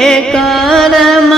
करम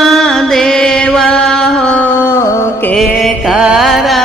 देवा हो के कारा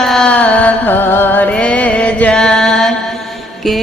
घरे जाय के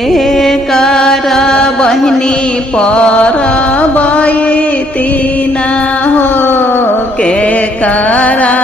कारा बहिनी पर बैतीना हो के कारा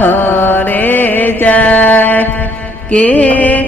घरे जाय के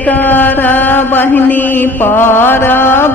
कारा बहिनी पर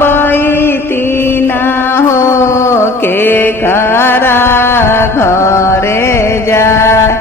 बैतीना हो के कारा घरे जाय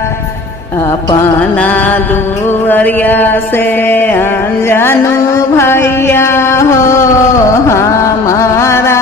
अपना दुआरिया से अनजानु भैया हो हमारा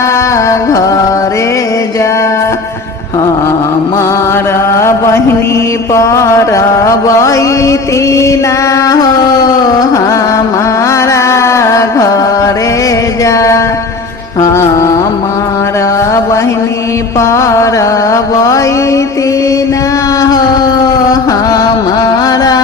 घरे जा हमारा बहिनी पर बैतीना हो हमारा घरे जा हमारा बहिनी पर बैतीना हो हमारा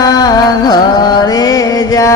घरे जा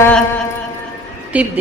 टिप